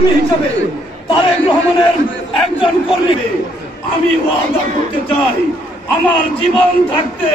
কর্মী হিসেবে তারেক রহমানের একজন কর্মী আমি ওয়াদা করতে চাই, আমার জীবন থাকতে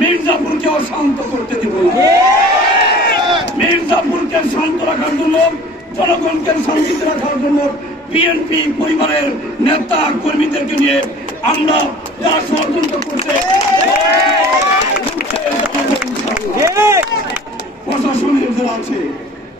মির্জাপুরকে অশান্ত করতে দেব না। মির্জাপুরকে শান্ত রাখার জন্য, জনগণকে শান্তিতে রাখার জন্য বিএনপি পরিবারের নেতা কর্মীদেরকে নিয়ে আমরা যা ষড়যন্ত্র করছে, প্রশাসনের যারা আছে,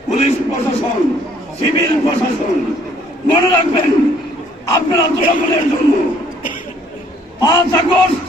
পুলিশ প্রশাসন, সিভিল প্রশাসন, মনে রাখবেন আপনারা জনগণের জন্য 5 আগস্ট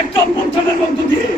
একটা অভ্যুত্থানের মধ্য দিয়ে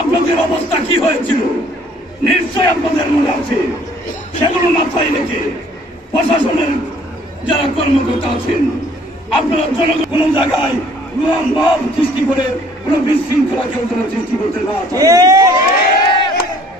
আপনাদের অবস্থা কি হয়েছিল নিশ্চয় আপনাদের মনে আছে। সেগুলো মাথায় রেখে প্রশাসনের যারা কর্মকর্তা আছেন, আপনারা জনগণ কোন জায়গায় মব সৃষ্টি করে কোন বিশৃঙ্খলা কেউ যেন সৃষ্টি করতে না চায়।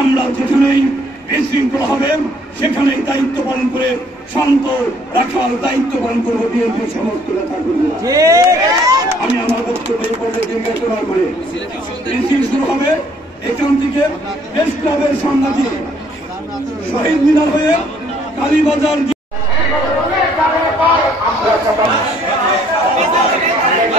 আমরা যেখানেই বিশৃঙ্খলা হবে সেখানেই দায়িত্ব পালন করে শান্ত রাখার দায়িত্ব পালন করবো বিএনপির সমস্ত নেতা কর্মীরা। আমি আমার বক্তব্য এই পর্যায়ে দীর্ঘ করার পরে মিছিল শুরু হবে এখান থেকে প্রেস ক্লাবের সামনে দিয়ে শহীদ মিনার হয়ে কালীবাজার